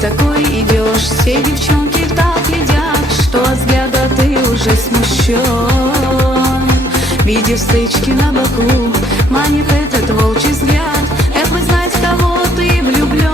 такой идешь, все девчонки так глядят, что от взгляда ты уже смущен. Видя стычки на боку, манит этот волчий взгляд. Эх, вы знать, в кого ты влюблен.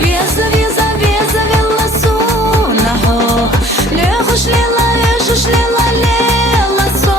Веза, веза, веза, велосу наго, леху шлела, лешу шлела, леласо.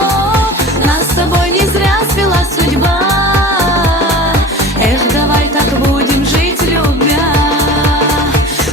Нас с тобой не зря свела судьба. Эх, давай так будем жить, любя.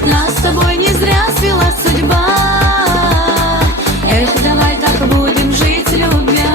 Нас с тобой не зря свела судьба. Эх, давай так будем жить, любя.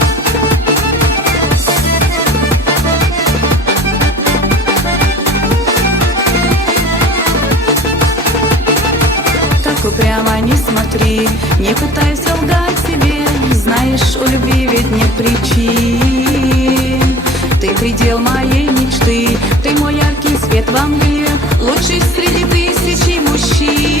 Так упрямо не смотри, не пытайся лгать себе. Знаешь, у любви ведь нет причин. Ты предел моей мечты, ты мой яркий свет во мгле, лучший среди тысячи мужчин.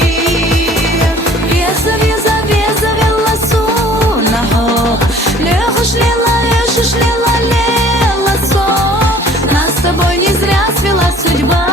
Веза, веза, веза, велосу наго, леху шлела, лешу шлела, леласо. Нас с тобой не зря свела судьба.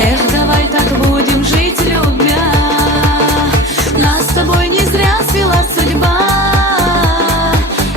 Эх, давай так будем жить, любя. Нас с тобой не зря свела судьба.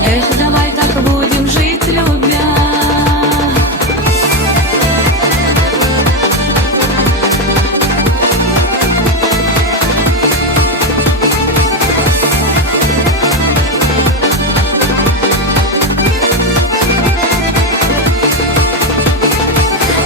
Эх, давай так будем жить, любя.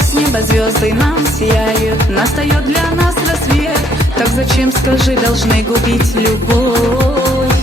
С неба звезды нам сияют, настает для нас рассвет. Так зачем, скажи, должны губить любовь?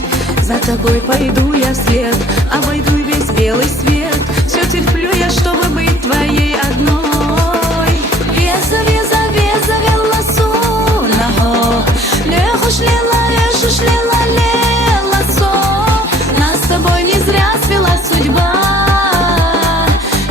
За тобой пойду я вслед, обойду весь белый свет. Все терплю я, чтобы быть твоей одной. Веза, веза, веза, велосу наго, леху шлела, лешу шлела, леласо. Нас с тобой не зря свела судьба.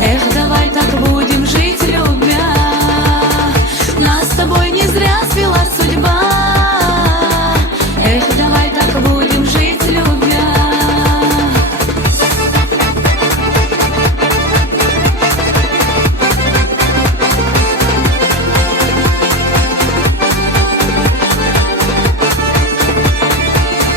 Эх, давай так будем жить, любя. Нас с тобой не зря свела судьба. Эх, давай